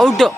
Out.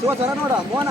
ಶಿವಚರ ನೋಡ ಮೋಹನ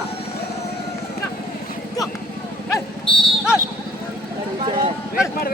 wait ಮಾಡ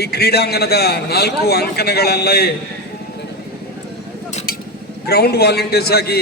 ಈ ಕ್ರೀಡಾಂಗಣದ 4 ಅಂಕಣಗಳಲ್ಲಿ ಗ್ರೌಂಡ್ ವಾಲಂಟಿಯರ್ಸ್ ಆಗಿ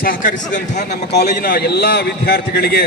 ಸಹಕರಿಸಿದಂತಹ ನಮ್ಮ ಕಾಲೇಜಿನ ಎಲ್ಲ ವಿದ್ಯಾರ್ಥಿಗಳಿಗೆ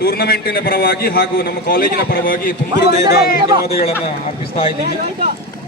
ಟೂರ್ನಮೆಂಟಿನ ಪರವಾಗಿ ಹಾಗೂ ನಮ್ಮ ಕಾಲೇಜಿನ ಪರವಾಗಿ ತುಂಬ ಹೃದಯದ ಧನ್ಯವಾದಗಳನ್ನು ಅರ್ಪಿಸ್ತಾ ಇದ್ದೀವಿ.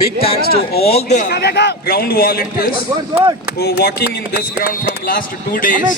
Big thanks to all the ground volunteers who are working in this ground from last 2 days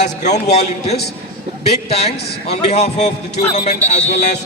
as ground volunteers. Big thanks on behalf of the tournament as well as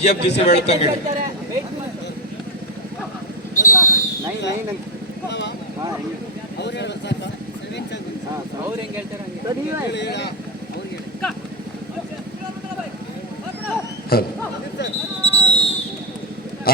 GFGC Velatangadi.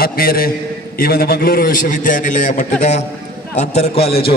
ಆತ್ಮೀಯರೇ, ಈ ಒಂದು ಮಂಗಳೂರು ವಿಶ್ವವಿದ್ಯಾನಿಲಯ ಮಟ್ಟದ ಅಂತರ college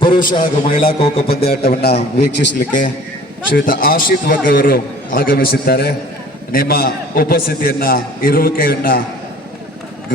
ಪುರುಷ ಹಾಗೂ ಮಹಿಳಾ ಖೋ ಖೋ ಪಂದ್ಯಾಟವನ್ನ ವೀಕ್ಷಿಸಲಿಕ್ಕೆ ಶ್ರೀಯುತ ಆಶಿತ್ ವಗ್ ಅವರು ಆಗಮಿಸಿದ್ದಾರೆ. ನಿಮ್ಮ ಉಪಸ್ಥಿತಿಯನ್ನ ಇರುವಿಕೆಯನ್ನ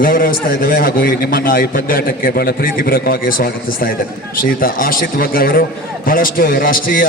ಗೌರವಿಸ್ತಾ ಇದ್ದೇವೆ ಹಾಗೂ ನಿಮ್ಮನ್ನ ಈ ಪಂದ್ಯಾಟಕ್ಕೆ ಬಹಳ ಪ್ರೀತಿಪೂರ್ವಕವಾಗಿ ಸ್ವಾಗತಿಸ್ತಾ ಇದ್ದೇನೆ. ಶ್ರೀಯುತ ಆಶಿತ್ ವಗ್ ಅವರು ಬಹಳಷ್ಟು ರಾಷ್ಟ್ರೀಯ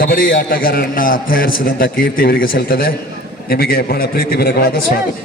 ಕಬಡ್ಡಿ ಆಟಗಾರರನ್ನ ತಯಾರಿಸಿದಂತ ಕೀರ್ತಿ ಇವರಿಗೆ ಸಲ್ತದೆ. ನಿಮಗೆ ಬಹಳ ಪ್ರೀತಿಪೂರ್ವಕವಾದ ಸ್ವಾಗತ.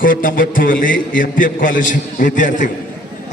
ಕೋರ್ಟ್ ನಂಬರ್ 2 ಅಲ್ಲಿ MPM ಕಾಲೇಜ್ ವಿದ್ಯಾರ್ಥಿಗಳು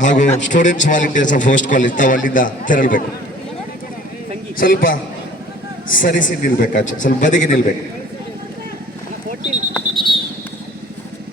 ಹಾಗೂ students volunteers of host college ತಾವು ಅಲ್ಲಿಂದ ತೆರಳಬೇಕು. ಸ್ವಲ್ಪ ಸರಿಸಿ ನಿಲ್ಬೇಕಾಚೆ, ಸ್ವಲ್ಪ ಬದಿಗೆ ನಿಲ್ಬೇಕು.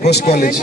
Host college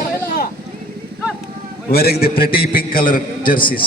wearing the pretty pink color jerseys.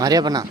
Maria bana.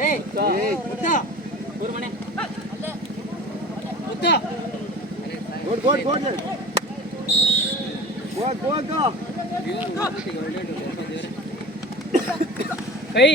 Hey, Utta. Gurmane. Utta. Good. Go. Hey.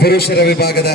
ಪುರುಷರ ವಿಭಾಗದ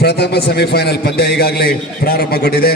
ಪ್ರಥಮ ಸೆಮಿಫೈನಲ್ ಪಂದ್ಯ ಈಗಾಗಲೇ ಪ್ರಾರಂಭಗೊಂಡಿದೆ.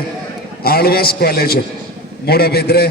ಆಳ್ವಾಸ್ ಕಾಲೇಜು, ಮೂಡಬಿದ್ರೆ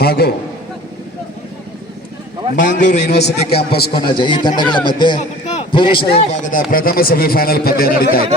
ಹಾಗೂ ಮ್ಯಾಂಗ್ಳೂರು ಯೂನಿವರ್ಸಿಟಿ ಕ್ಯಾಂಪಸ್ ಕೊನಾಜೆ ಈ ತಂಡಗಳ ಮಧ್ಯೆ ಪುರುಷರ ವಿಭಾಗದ ಪ್ರಥಮ ಸೆಮಿಫೈನಲ್ ಪಂದ್ಯ ನಡೀತಾ ಇದೆ.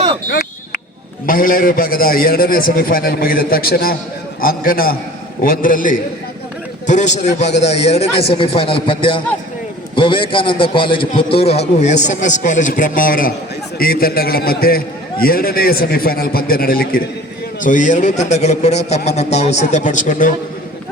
ಮಹಿಳೆಯರ ವಿಭಾಗದ 2ನೇ ಸೆಮಿಫೈನಲ್ ಮುಗಿದ ತಕ್ಷಣ ಅಂಕಣ 1ರಲ್ಲಿ ಪುರುಷರ ವಿಭಾಗದ 2ನೇ ಸೆಮಿಫೈನಲ್ ಪಂದ್ಯ ವಿವೇಕಾನಂದ ಕಾಲೇಜ್ ಪುತ್ತೂರು ಹಾಗೂ SMS ಕಾಲೇಜ್ ಬ್ರಹ್ಮಾವರ ಈ ತಂಡಗಳ ಮಧ್ಯೆ 2ನೇ ಸೆಮಿಫೈನಲ್ ಪಂದ್ಯ ನಡೆಯಲಿಕ್ಕಿದೆ. ಸೊ ಈ ಎರಡೂ ತಂಡಗಳು ಕೂಡ ತಮ್ಮನ್ನು ತಾವು ಸಿದ್ಧಪಡಿಸಿಕೊಂಡು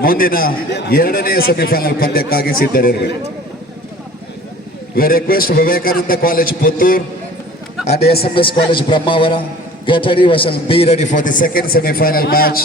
ಮುಂದಿನ 2ನೇ ಸೆಮಿಫೈನಲ್ ಪಂದ್ಯಕ್ಕಾಗಿ ಸಿದ್ಧರಿರಬೇಕು. We request Vivekananda college Puttur and SMS college Brahmavar get ready and be ready for the second semi-final match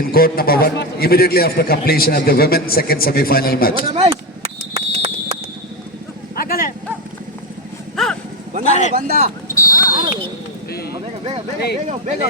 in court number 1 immediately after completion of the women's second semi-final match. ಬಂದ ಬೇಗ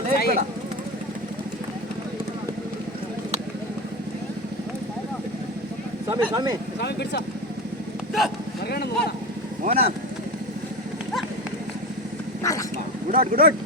ಸ್ವಾಮಿ ಬಿಡ್ಸ ಮೋಹನ ಗುಡ್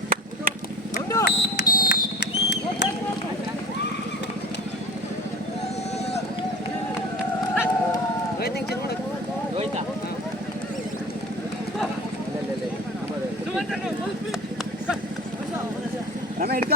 ರಮ ಹಿಡ್ಕ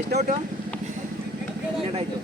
ಎಷ್ಟು ಔಟು 12 ಆಯ್ತು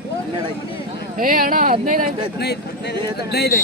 12 ಆಯ್ತು ಏ ಅಣ್ಣ 15 ಆಯ್ತು 15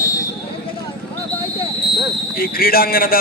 ಈ ಕ್ರೀಡಾಂಗಣದ